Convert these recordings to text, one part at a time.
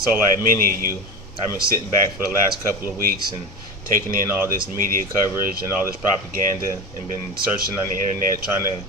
So like many of you, I've been sitting back for the last couple of weeks and taking in all this media coverage and all this propaganda, and been searching on the internet trying to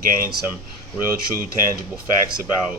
gain some real, true, tangible facts about,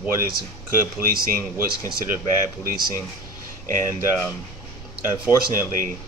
what is good policing, what's considered bad policing. And unfortunately,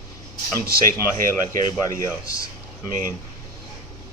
I'm just shaking my head like everybody else. I mean,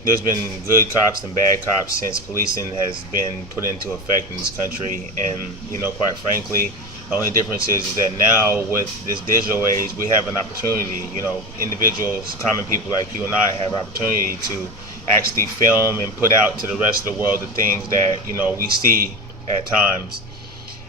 there's been good cops and bad cops since policing has been put into effect in this country. And, quite frankly, the only difference is that now with this digital age, we have an opportunity, individuals, common people like you and I have opportunity to actually film and put out to the rest of the world the things that, we see at times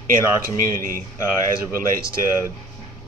in our community as it relates to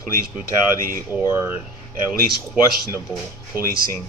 police brutality, or at least questionable policing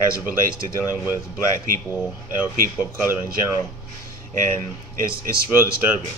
as it relates to dealing with black people or people of color in general. And it's real disturbing.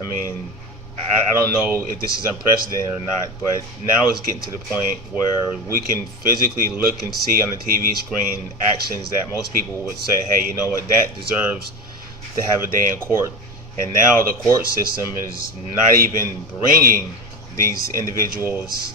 I mean, I don't know if this is unprecedented or not, but now it's getting to the point where we can physically look and see on the TV screen actions that most people would say, hey, you know what, that deserves to have a day in court. And now the court system is not even bringing these individuals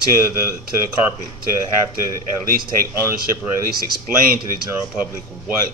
to the carpet to have to at least take ownership, or at least explain to the general public what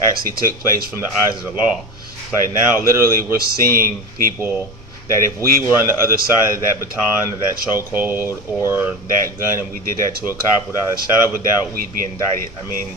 actually took place from the eyes of the law. Like now, literally, we're seeing people that if we were on the other side of that baton, or that chokehold, or that gun, and we did that to a cop, without a shadow of a doubt, we'd be indicted. I mean,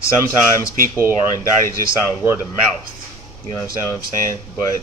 sometimes people are indicted just on word of mouth. You understand what I'm saying? But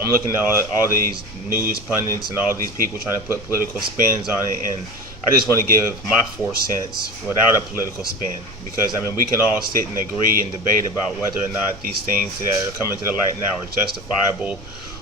I'm looking at all these news pundits and all these people trying to put political spins on it, and I just want to give my 4 cents without a political spin, because I mean, we can all sit and agree and debate about whether or not these things that are coming to the light now are justifiable,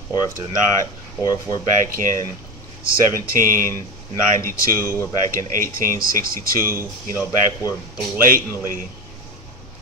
or if they're not, or if we're back in 1792 or back in 1862, back where blatantly,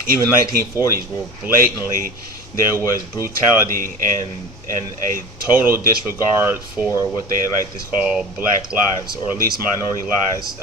even 1940s, where blatantly there was brutality and a total disregard for what they like to call black lives, or at least minority lives,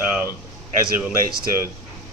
as it relates to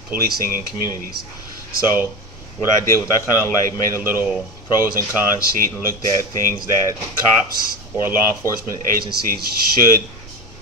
policing in communities. So what I did was I kind of like made a little pros and cons sheet and looked at things that cops or law enforcement agencies should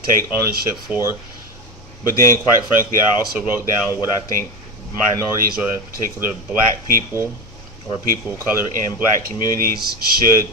take ownership for. But then, quite frankly, I also wrote down what I think minorities, or in particular black people or people of color in black communities, should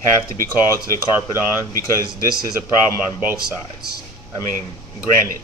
have to be called to the carpet on, because this is a problem on both sides. I mean, granted,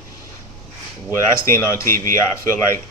what I seen on TV, I feel like,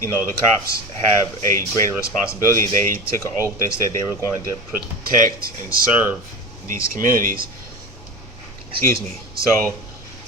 the cops have a greater responsibility. They took an oath. They said they were going to protect and serve these communities. Excuse me. So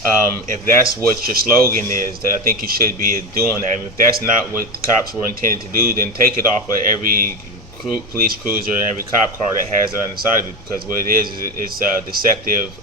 if that's what your slogan is, then I think you should be doing that. I mean, if that's not what the cops were intended to do, then take it off of every police cruiser and every cop car that has it on the side of it, because what it is it's deceptive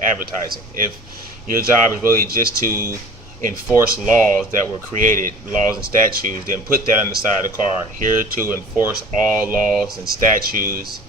advertising. If your job is really just to enforce laws that were created, laws and statutes, then put that on the side of the car. Here to enforce all laws and statutes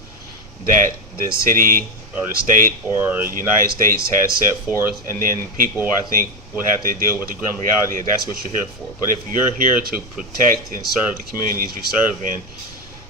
that the city or the state or the United States has set forth, and then people, I think, would have to deal with the grim reality if that's what you're here for. But if you're here to protect and serve the communities you serve in,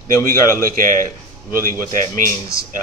then we got to look at really what that means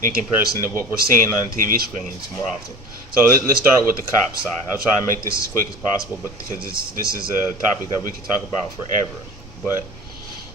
in comparison to what we're seeing on TV screens more often. So let's start with the cop side. I'll try and make this as quick as possible, but because this is a topic that we could talk about forever. But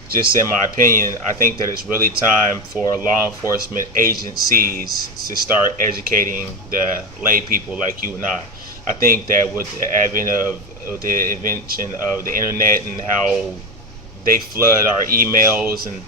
just in my opinion, I think that it's really time for law enforcement agencies to start educating the lay people like you and I. I think that with the advent of the invention of the internet and how they flood our emails and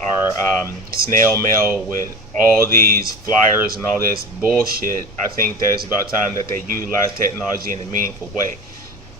our snail mail with all these flyers and all this bullshit, I think that it's about time that they utilize technology in a meaningful way.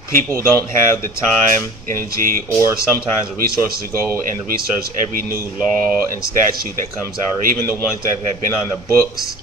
People don't have the time, energy, or sometimes the resources to go and to research every new law and statute that comes out, or even the ones that have been on the books,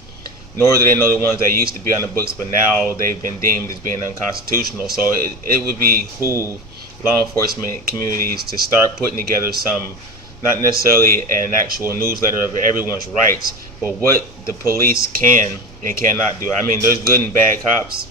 nor do they know the ones that used to be on the books but now they've been deemed as being unconstitutional. So it would behoove law enforcement communities to start putting together some, not necessarily an actual newsletter of everyone's rights, but what the police can and cannot do. I mean, there's good and bad cops,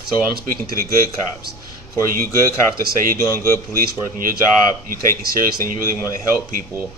so I'm speaking to the good cops. For you good cops to say you're doing good police work and your job, you take it seriously and you really want to help people,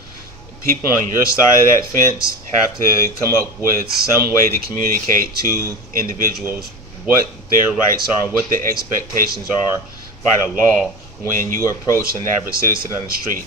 people on your side of that fence have to come up with some way to communicate to individuals what their rights are and what the expectations are by the law when you approach an average citizen on the street.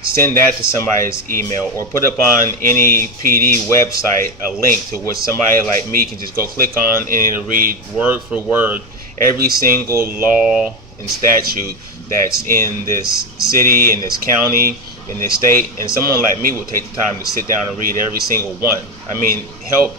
Send that to somebody's email or put up on any PD website a link to which somebody like me can just go click on and it'll read word for word every single law and statute that's in this city, in this county, in this state, and someone like me will take the time to sit down and read every single one. I mean, help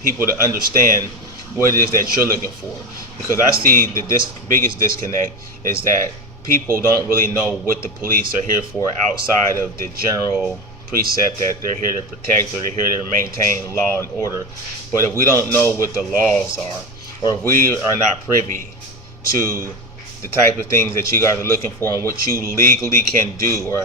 people to understand what it is that you're looking for, because I see the biggest disconnect is that people don't really know what the police are here for outside of the general precept that they're here to protect or they're here to maintain law and order. But if we don't know what the laws are, or if we are not privy to the type of things that you guys are looking for and what you legally can do, or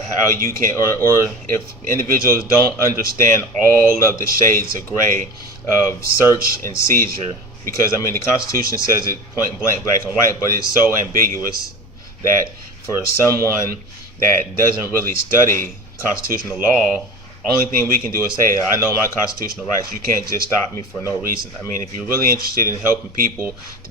how you can, or if individuals don't understand all of the shades of gray of search and seizure, because I mean the Constitution says it point blank, black and white, but it's so ambiguous that for someone that doesn't really study constitutional law, only thing we can do is say, I know my constitutional rights. You can't just stop me for no reason. I mean, if you're really interested in helping people to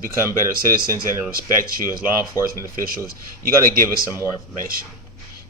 become better citizens and to respect you as law enforcement officials, you got to give us some more information.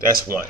That's one.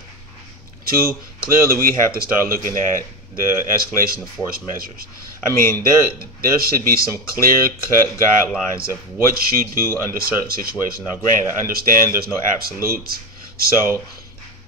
Two, clearly we have to start looking at the escalation of force measures. I mean, there should be some clear-cut guidelines of what you do under certain situations. Now, granted, I understand there's no absolutes, so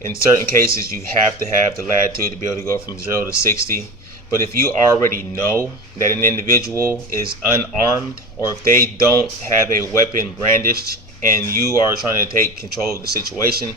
in certain cases you have to have the latitude to be able to go from 0 to 60. But if you already know that an individual is unarmed, or if they don't have a weapon brandished and you are trying to take control of the situation,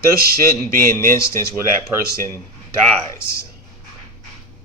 there shouldn't be an instance where that person dies.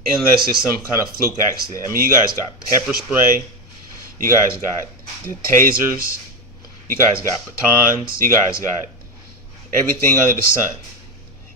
Unless it's some kind of fluke accident. I mean, you guys got pepper spray, you guys got the tasers, you guys got batons, you guys got everything under the sun.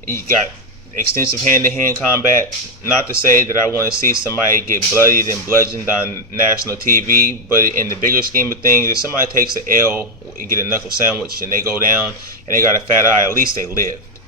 You got extensive hand-to-hand combat. Not to say that I want to see somebody get bloodied and bludgeoned on national TV, but in the bigger scheme of things, if somebody takes an L and get a knuckle sandwich and they go down and they got a fat eye, at least they lived.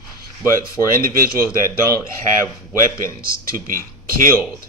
But for individuals that don't have weapons to be killed,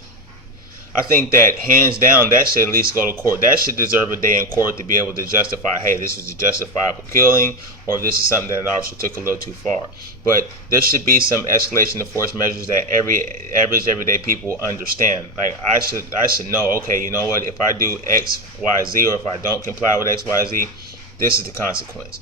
I think that hands down that should at least go to court. That should deserve a day in court to be able to justify, hey, this was a justifiable killing, or if this is something that an officer took a little too far. But there should be some escalation of force measures that everyday people understand. Like I should know, okay, you know what, if I do X, Y, Z, or if I don't comply with X, Y, Z, this is the consequence.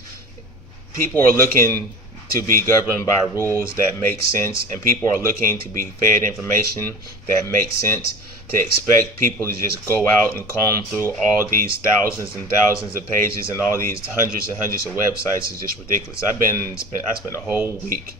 People are looking to be governed by rules that make sense, and people are looking to be fed information that makes sense. To expect people to just go out and comb through all these thousands and thousands of pages and all these hundreds and hundreds of websites is just ridiculous. I spent a whole week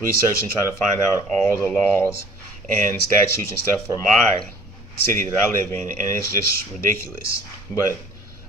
researching, trying to find out all the laws and statutes and stuff for my city that I live in, and it's just ridiculous. But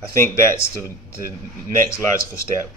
I think that's the next logical step.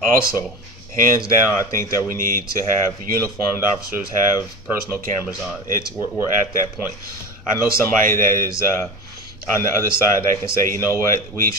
Also, hands down, I think that we need to have uniformed officers have personal cameras on. We're at that point. I know somebody that is on the other side that can say, you know what, we've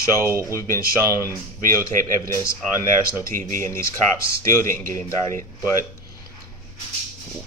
been shown videotape evidence on national TV, and these cops still didn't get indicted. But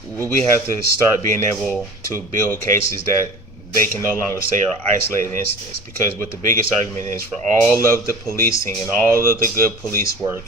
we have to start being able to build cases that they can no longer say are isolated incidents, because what the biggest argument is for all of the policing and all of the good police work,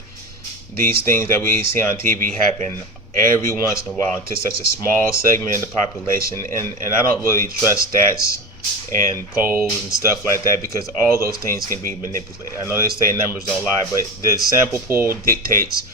these things that we see on TV happen every once in a while to such a small segment of the population, and I don't really trust stats and polls and stuff like that, because all those things can be manipulated. I know they say numbers don't lie, but the sample pool dictates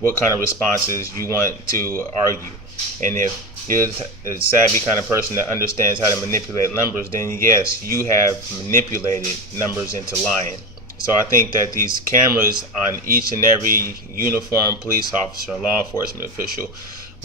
what kind of responses you want to argue. And if you're a savvy kind of person that understands how to manipulate numbers, then yes, you have manipulated numbers into lying. So I think that these cameras on each and every uniformed police officer and law enforcement official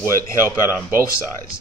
would help out on both sides.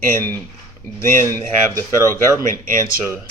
And then have the federal government answer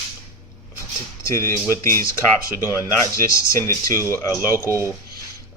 to what these cops are doing, not just send it to a local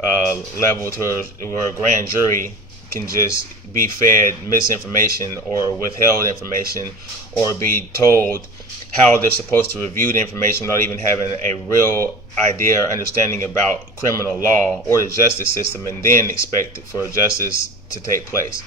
level to where a grand jury can just be fed misinformation or withheld information, or be told how they're supposed to review the information without even having a real idea or understanding about criminal law or the justice system, and then expect for justice to take place.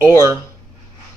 Or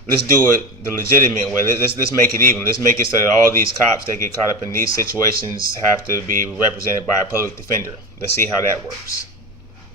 let's do it the legitimate way. Let's make it even. Let's make it so that all these cops that get caught up in these situations have to be represented by a public defender. Let's see how that works.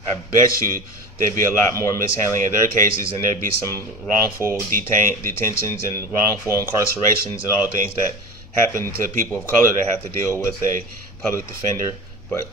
I bet you there'd be a lot more mishandling of their cases, and there'd be some wrongful detentions and wrongful incarcerations and all things that happen to people of color that have to deal with a public defender. But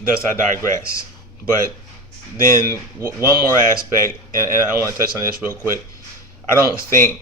thus I digress. But then one more aspect, and I want to touch on this real quick. I don't think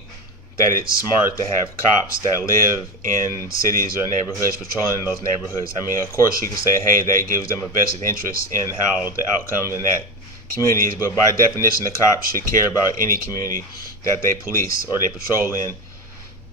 that it's smart to have cops that live in cities or neighborhoods patrolling in those neighborhoods. I mean, of course, you can say, hey, that gives them a vested interest in how the outcome in that community is. But by definition, the cops should care about any community that they police or they patrol in.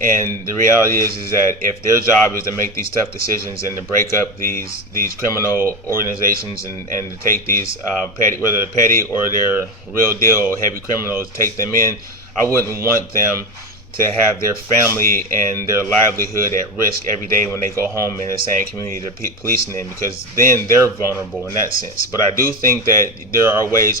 And the reality is that if their job is to make these tough decisions and to break up these criminal organizations and to take these petty, whether they're petty or they're real deal heavy criminals, take them in, I wouldn't want them to have their family and their livelihood at risk every day when they go home in the same community they're policing in, because then they're vulnerable in that sense. But I do think that there are ways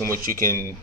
in which you can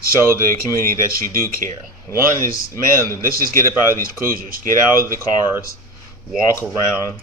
show the community that you do care. One is, man, let's just get up out of these cruisers, get out of the cars, walk around,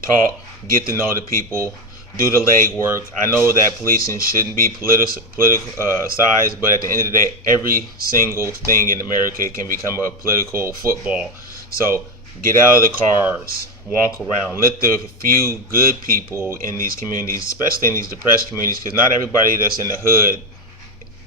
talk, get to know the people, do the legwork. I know that policing shouldn't be politicized, but at the end of the day, every single thing in America can become a political football. So get out of the cars, walk around, let the few good people in these communities, especially in these depressed communities, because not everybody that's in the hood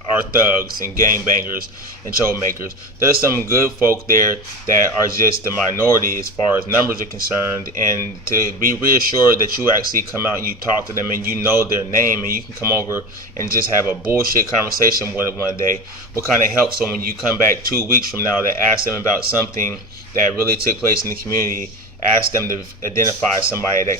are thugs and gangbangers and troublemakers. There's some good folk there that are just the minority as far as numbers are concerned, and to be reassured that you actually come out and you talk to them and you know their name and you can come over and just have a bullshit conversation with them one day will kind of help. So when you come back 2 weeks from now to ask them about something that really took place in the community, ask them to identify somebody that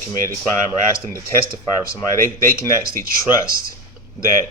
committed a crime or ask them to testify for somebody, they can actually trust that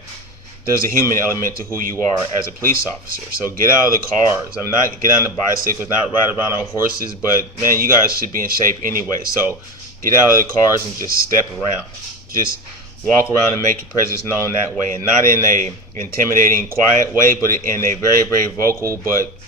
there's a human element to who you are as a police officer. So get out of the cars. I'm not get on the bicycles, not ride around on horses, but man, you guys should be in shape anyway. So get out of the cars and just step around. Just walk around and make your presence known that way, and not in a intimidating, quiet way, but in a very, very vocal but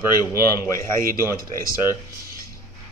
very warm way. How you doing today, sir?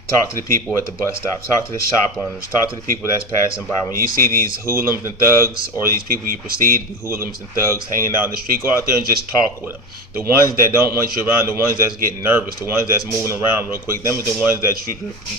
Talk to the people at the bus stop. Talk to the shop owners. Talk to the people that's passing by. When you see these hoodlums and thugs, or these people you perceive to be hoodlums and thugs hanging out in the street, go out there and just talk with them. The ones that don't want you around, the ones that's getting nervous, the ones that's moving around real quick, them are the ones that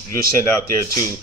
you're sent out there to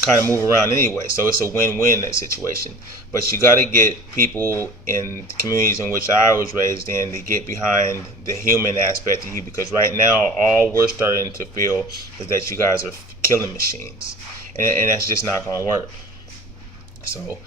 kind of move around anyway. So it's a win-win in that situation. But you got to get people in communities in which I was raised in to get behind the human aspect of you, because right now all we're starting to feel is that you guys are killing machines, and that's just not going to work. So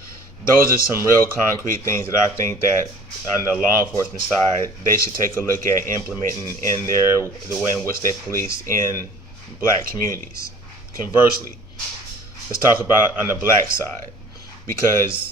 those are some real concrete things that I think that on the law enforcement side they should take a look at implementing in the way in which they police in black communities. Conversely, let's talk about on the black side, because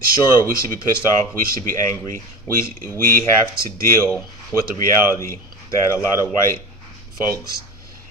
sure, we should be pissed off, we should be angry. We have to deal with the reality that a lot of white folks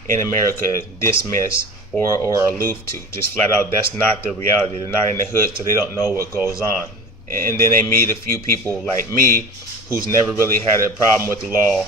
in America dismiss or are aloof to. Just flat out, that's not the reality. They're not in the hood, so they don't know what goes on. And then they meet a few people like me who's never really had a problem with the law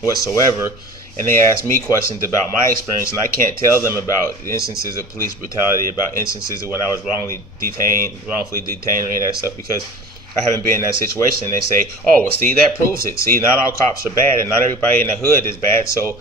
whatsoever, and they ask me questions about my experience, and I can't tell them about instances of police brutality, about instances of when I was wrongfully detained or any of that stuff, because I haven't been in that situation. And they say, oh, well, see, that proves it. See, not all cops are bad, and not everybody in the hood is bad. So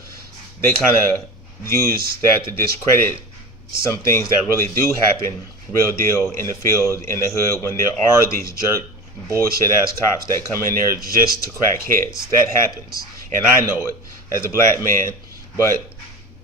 they kind of use that to discredit some things that really do happen real deal in the field, in the hood, when there are these jerk bullshit ass cops that come in there just to crack heads. That happens, and I know it as a black man. But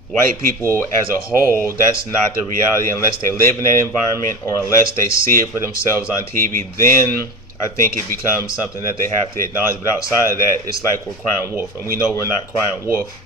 white people as a whole, that's not the reality unless they live in that environment or unless they see it for themselves on TV. Then I think it becomes something that they have to acknowledge. But outside of that, it's like we're crying wolf, and we know we're not crying wolf,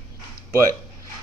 but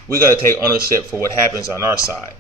we got to take ownership for what happens on our side.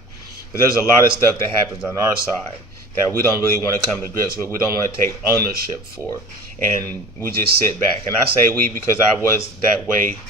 But there's a lot of stuff that happens on our side that we don't really want to come to grips with. We don't want to take ownership for, and we just sit back. And I say we because I was that way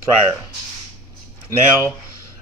prior. Now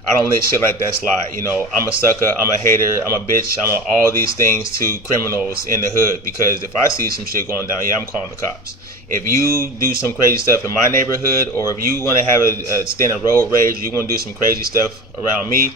I don't let shit like that slide. I'm a sucker, I'm a hater, I'm a bitch, all these things to criminals in the hood, because if I see some shit going down, I'm calling the cops. If you do some crazy stuff in my neighborhood, or if you want to have a stint of road rage, you want to do some crazy stuff around me,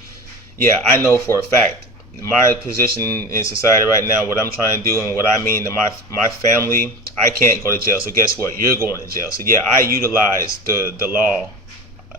I know for a fact my position in society right now, what I'm trying to do and what I mean to my family, I can't go to jail. So guess what? You're going to jail. So I utilize the law,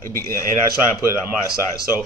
and I try and put it on my side. So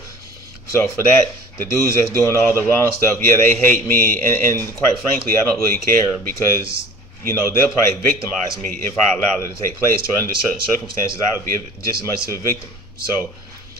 for that, the dudes that's doing all the wrong stuff, they hate me, and quite frankly, I don't really care, because they'll probably victimize me if I allowed it to take place. So under certain circumstances, I would be just as much of a victim. So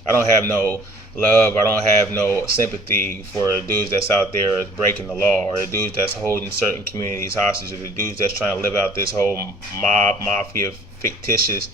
I don't have no love, I don't have no sympathy for the dudes that's out there breaking the law, or the dudes that's holding certain communities hostage, or the dudes that's trying to live out this whole mafia, fictitious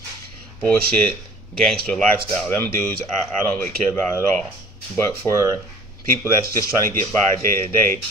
bullshit gangster lifestyle. Them dudes I don't really care about at all. But for people that's just trying to get by day to day,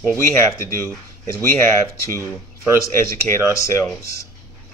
what we have to do is we have to first educate ourselves,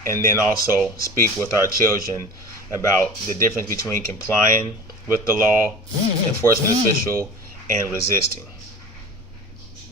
and then also speak with our children about the difference between complying with the law, enforcement official, and resisting.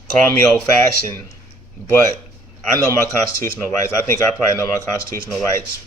Call me old-fashioned, but I know my constitutional rights. I think I probably know my constitutional rights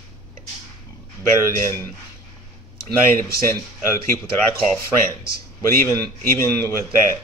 better than 90% of the people that I call friends. But even with that,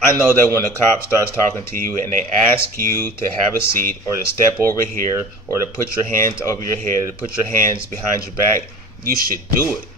I know that when a cop starts talking to you and they ask you to have a seat, or to step over here, or to put your hands over your head, or to put your hands behind your back, you should do it.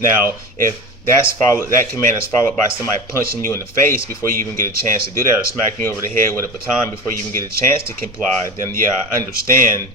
Now, if that command is followed by somebody punching you in the face before you even get a chance to do that, or smacking you over the head with a baton before you even get a chance to comply, then I understand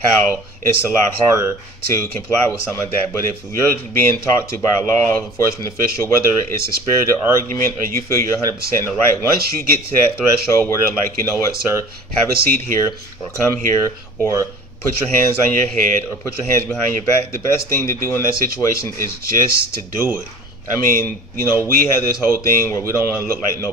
how it's a lot harder to comply with something like that. But if you're being talked to by a law enforcement official, whether it's a spirited argument or you feel you're 100% in the right, once you get to that threshold where they're like, you know what, sir, have a seat here, or come here, or put your hands on your head, or put your hands behind your back, the best thing to do in that situation is just to do it. I mean, we have this whole thing where we don't want to look like no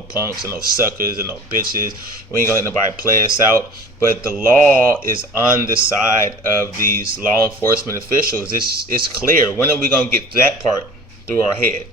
punks and no suckers and no bitches. We ain't gonna let nobody play us out. But the law is on the side of these law enforcement officials. It's clear. When are we gonna get that part through our head?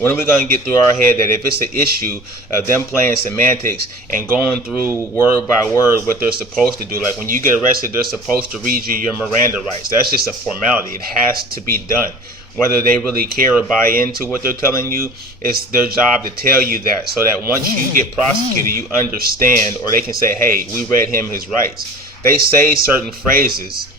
When are we going to get through our head that if it's an issue of them playing semantics and going through word by word what they're supposed to do, like when you get arrested, they're supposed to read you your Miranda rights. That's just a formality. It has to be done. Whether they really care or buy into what they're telling you, it's their job to tell you that, so that once you get prosecuted, you understand, or they can say, hey, we read him his rights. They say certain phrases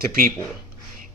to people,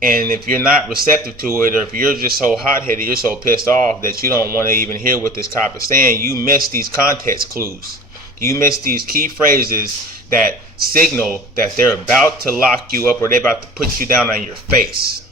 and if you're not receptive to it, or if you're just so hot-headed, you're so pissed off that you don't want to even hear what this cop is saying, you miss these context clues. You miss these key phrases that signal that they're about to lock you up, or they're about to put you down on your face.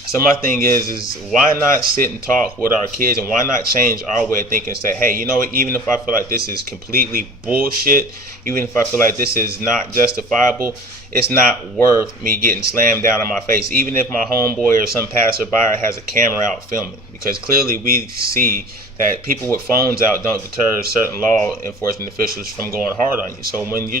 So my thing is why not sit and talk with our kids, and why not change our way of thinking and say, hey, you know what, even if I feel like this is completely bullshit, even if I feel like this is not justifiable, it's not worth me getting slammed down on my face, even if my homeboy or some passerby has a camera out filming, because clearly we see that people with phones out don't deter certain law enforcement officials from going hard on you. So when you're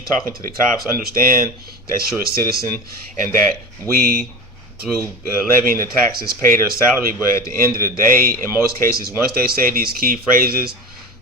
talking to the cops, understand that you're a citizen, and that we, through levying the taxes, pay their salary. But at the end of the day, in most cases, once they say these key phrases,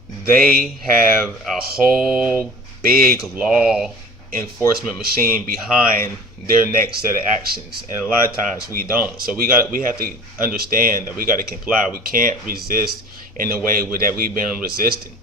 they have a whole big law enforcement machine behind their next set of actions, and a lot of times we don't. So we have to understand that we got to comply. We can't resist in the way that we've been resisting.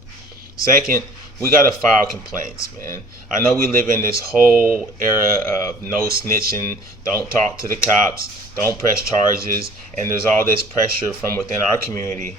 Second, we got to file complaints, man. I know we live in this whole era of no snitching, don't talk to the cops, don't press charges, and there's all this pressure from within our community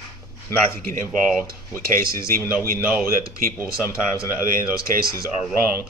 not to get involved with cases, even though we know that the people sometimes on the other end of those cases are wrong.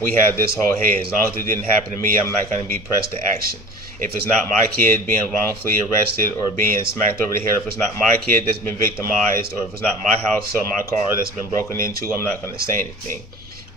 We have this whole, hey, as long as it didn't happen to me, I'm not going to be pressed to action. If it's not my kid being wrongfully arrested or being smacked over the head, if it's not my kid that's been victimized, or if it's not my house or my car that's been broken into, I'm not going to say anything.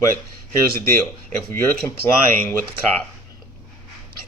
But here's the deal. If you're complying with the cop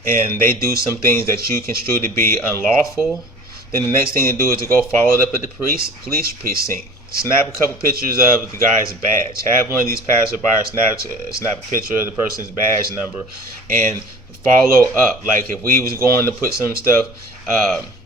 and they do some things that you construe to be unlawful, then the next thing to do is to go follow it up at the police precinct. Snap a couple pictures of the guy's badge. Have one of these passerby snap a picture of the person's badge number and follow up. Like if we was going to put some stuff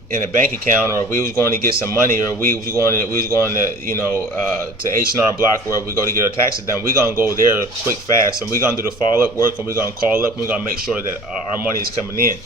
in a bank account, or if we was going to get some money, or we was going to to H&R Block where we go to get our taxes done, we're going to go there quick, fast, and we're going to do the follow-up work, and we're going to call up, and we're going to make sure that our money is coming in.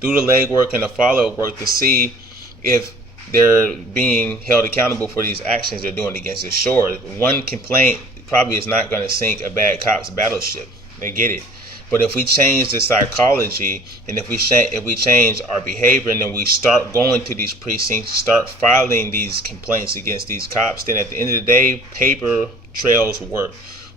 Do the legwork and the follow-up work to see if they're being held accountable for these actions they're doing against us. Sure, one complaint probably is not going to sink a bad cop's battleship. They get it. But if we change the psychology, and if we change our behavior, and then we start going to these precincts, start filing these complaints against these cops, then at the end of the day, paper trails work.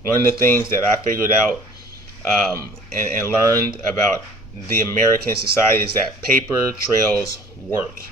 One of the things that I figured out and learned about the American society is that paper trails work.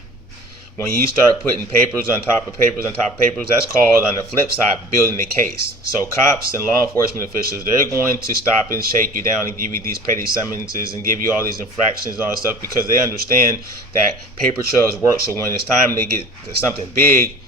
When you start putting papers on top of papers on top of papers, that's called, on the flip side, building the case. So cops and law enforcement officials, they're going to stop and shake you down and give you these petty summonses and give you all these infractions and all that stuff, because they understand that paper trails work. So when it's time to get something big,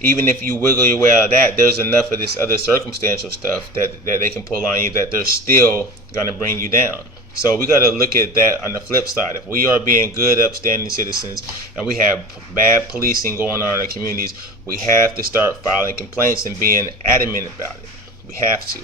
even if you wiggle your way out of that, there's enough of this other circumstantial stuff that they can pull on you that they're still going to bring you down. So we got to look at that on the flip side. If we are being good, upstanding citizens, and we have bad policing going on in our communities, we have to start filing complaints and being adamant about it. We have to.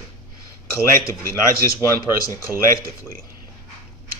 Collectively, not just one person, collectively.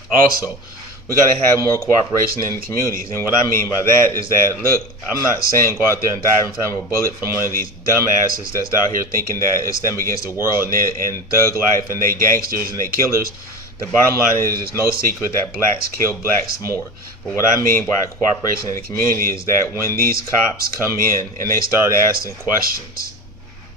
Also, we got to have more cooperation in the communities. And what I mean by that is that, look, I'm not saying go out there and dive in front of a bullet from one of these dumbasses that's out here thinking that it's them against the world and thug life and they gangsters and they killers. The bottom line is, it's no secret that blacks kill blacks more. But what I mean by cooperation in the community is that when these cops come in and they start asking questions,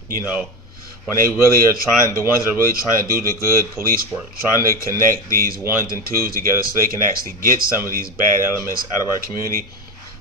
when they really are trying, the ones that are really trying to do the good police work, trying to connect these ones and twos together so they can actually get some of these bad elements out of our community,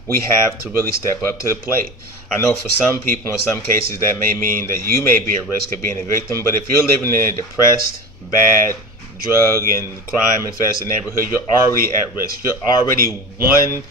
we have to really step up to the plate. I know for some people, in some cases, that may mean that you may be at risk of being a victim, but if you're living in a depressed, bad, drug and crime infested neighborhood, you're already at risk. You're already one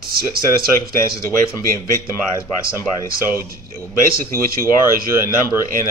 set of circumstances away from being victimized by somebody. So basically what you are is you're a number in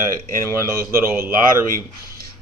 one of those little lottery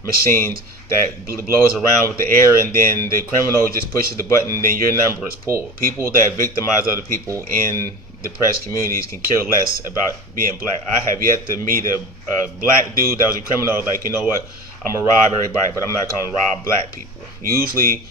machines that blows around with the air, and then the criminal just pushes the button and then your number is pulled. People that victimize other people in depressed communities can care less about being black. I have yet to meet a black dude that was a criminal like, you know what, I'm going to rob everybody, but I'm not going to rob black people. Usually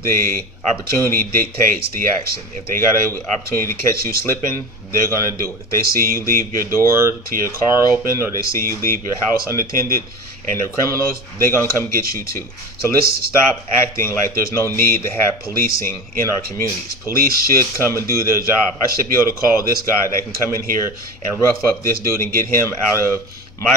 the opportunity dictates the action. If they got an opportunity to catch you slipping, they're going to do it. If they see you leave your door to your car open, or they see you leave your house unattended, and they're criminals, they're going to come get you too. So let's stop acting like there's no need to have policing in our communities. Police should come and do their job. I should be able to call this guy that can come in here and rough up this dude and get him out of my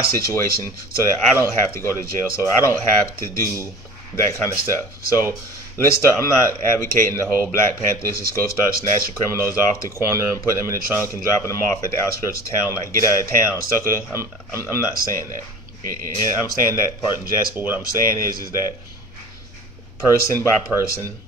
situation so that I don't have to go to jail, so I don't have to do that kind of stuff. So let's start. I'm not advocating the whole Black Panthers just go start snatching criminals off the corner and putting them in the trunk and dropping them off at the outskirts of town, like, get out of town, sucker. I'm not saying that. And I'm saying that part in jest, but what I'm saying is that person by person,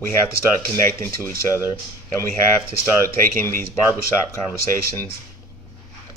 we have to start connecting to each other, and we have to start taking these barbershop conversations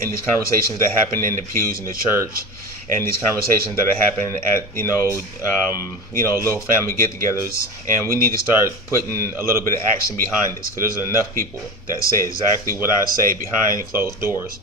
and these conversations that happen in the pews in the church, and these conversations that are happening at little family get-togethers, and we need to start putting a little bit of action behind this, because there's enough people that say exactly what I say behind closed doors,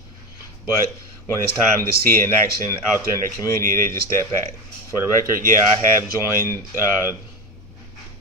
but when it's time to see it in action out there in the community, they just step back. For the record, yeah, I have joined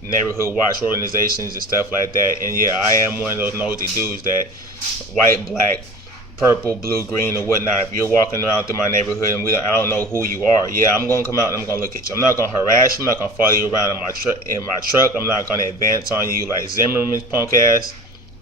neighborhood watch organizations and stuff like that, and yeah, I am one of those nosy dudes that white, black, purple, blue, green, or whatnot, if you're walking around through my neighborhood and I don't know who you are, yeah, I'm going to come out and I'm going to look at you. I'm not going to harass you. I'm not going to follow you around in my truck. I'm not going to advance on you like Zimmerman's punk ass.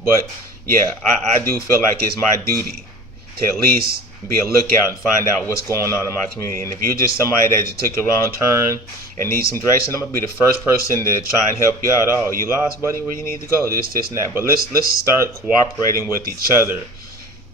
But yeah, I do feel like it's my duty to at least be a lookout and find out what's going on in my community. And if you're just somebody that just took a wrong turn and needs some direction, I'm going to be the first person to try and help you out. Oh, you lost, buddy? Where you need to go? This, and that. But let's start cooperating with each other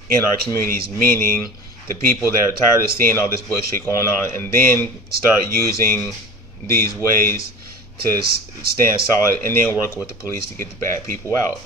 in our communities, meaning the people that are tired of seeing all this bullshit going on, and then start using these ways to stand solid and then work with the police to get the bad people out.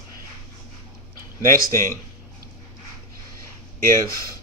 Next thing, if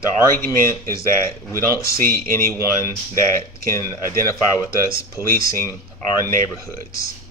the argument is that we don't see anyone that can identify with us policing our neighborhoods,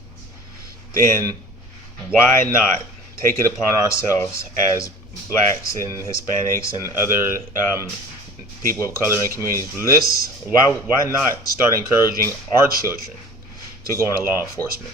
then why not take it upon ourselves as blacks and Hispanics and other people of color in communities. Why not start encouraging our children to go into law enforcement?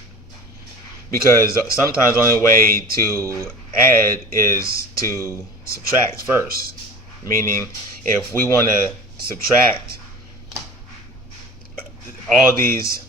Because sometimes the only way to add is to subtract first. Meaning, if we want to subtract all these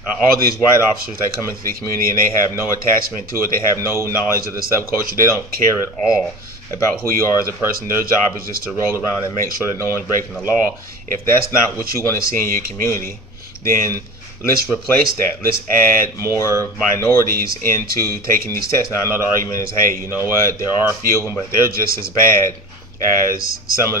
all these white officers that come into the community and they have no attachment to it, they have no knowledge of the subculture, they don't care at all about who you are as a person. Their job is just to roll around and make sure that no one's breaking the law. If that's not what you want to see in your community, then let's replace that. Let's add more minorities into taking these tests. Now, I know the argument is, hey, you know what? There are a few of them, but they're just as bad as some of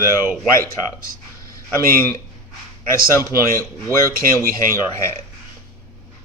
the white cops. I mean, at some point, where can we hang our hat?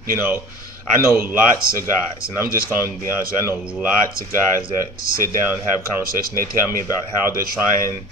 You know, I know lots of guys, and I'm just going to be honest with you, I know lots of guys that sit down and have a conversation. They tell me about how they're trying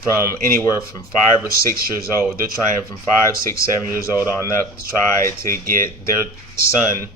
from anywhere from 5 or 6 years old. They're trying from 5, 6, 7 years old on up to try to get their son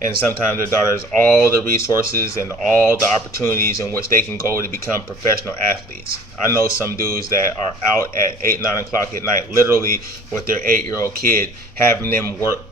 and sometimes their daughters all the resources and all the opportunities in which they can go to become professional athletes. I know some dudes that are out at 8, 9 o'clock at night, literally with their 8-year-old kid, having them work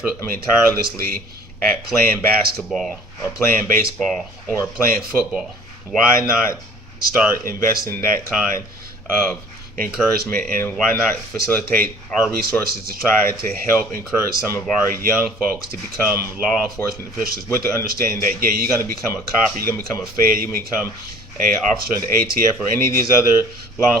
tirelessly at playing basketball or playing baseball or playing football. Why not start investing that kind of encouragement, and why not facilitate our resources to try to help encourage some of our young folks to become law enforcement officials with the understanding that, yeah, you're going to become a cop, you're going to become a fed, you're going to become an officer in the ATF or any of these other law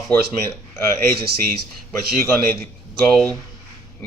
enforcement agencies, but you're going to go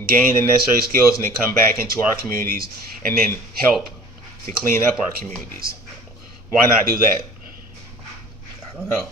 gain the necessary skills and then come back into our communities and then help to clean up our communities. Why not do that? I don't know.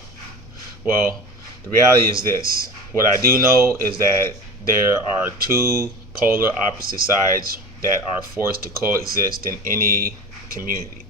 Well, the reality is this. What I do know is that there are two polar opposite sides that are forced to coexist in any community.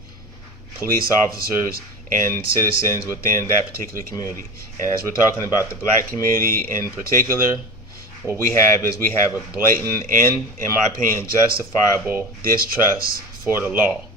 Police officers and citizens within that particular community. And as we're talking about the black community in particular, what we have a blatant and, in my opinion, justifiable distrust for the law.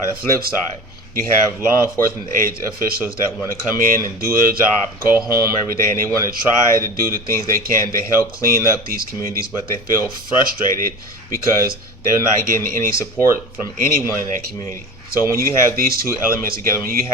On the flip side, you have law enforcement officials that want to come in and do their job, go home every day, and they want to try to do the things they can to help clean up these communities, but they feel frustrated because they're not getting any support from anyone in that community. So when you have these two elements together, when you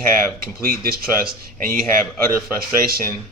have complete distrust and you have utter frustration,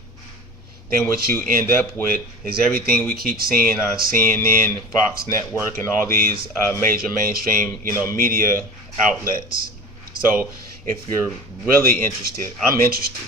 then what you end up with is everything we keep seeing on CNN and Fox Network and all these major mainstream, media outlets. So if you're really interested, I'm interested,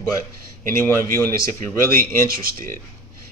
but anyone viewing this, if you're really interested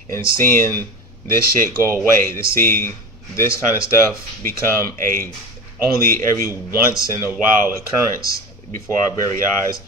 in seeing this shit go away, to see this kind of stuff become a only every once in a while occurrence before our very eyes,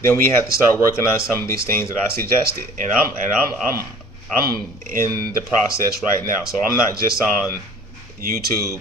then we have to start working on some of these things that I suggested. And I'm in the process right now. So I'm not just on YouTube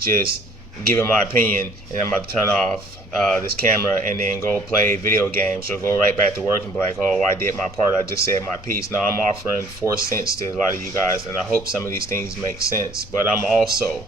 just giving my opinion and I'm about to turn off this camera and then go play video games or go right back to work and be like, oh, I did my part, I just said my piece. No, I'm offering 4 cents to a lot of you guys, and I hope some of these things make sense. But I'm also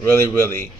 really, really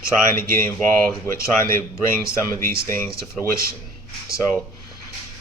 trying to get involved with trying to bring some of these things to fruition. So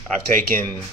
I've taken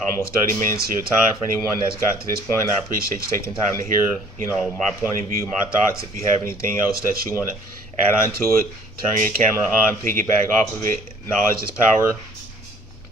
almost 30 minutes of your time. For anyone that's got to this point, I appreciate you taking time to hear, my point of view, my thoughts. If you have anything else that you want to add on to it, turn your camera on, piggyback off of it. Knowledge is power.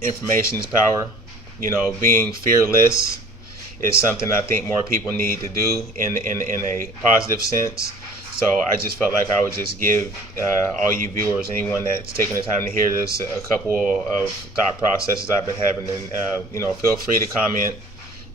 Information is power. Being fearless is something I think more people need to do in a positive sense. So I just felt like I would just give all you viewers, anyone that's taking the time to hear this, a couple of thought processes I've been having. And, feel free to comment,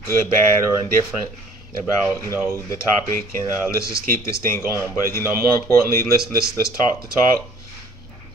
good, bad, or indifferent about, the topic. And let's just keep this thing going. But, more importantly, let's talk the talk,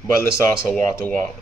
but let's also walk the walk.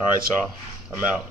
All right, y'all. I'm out.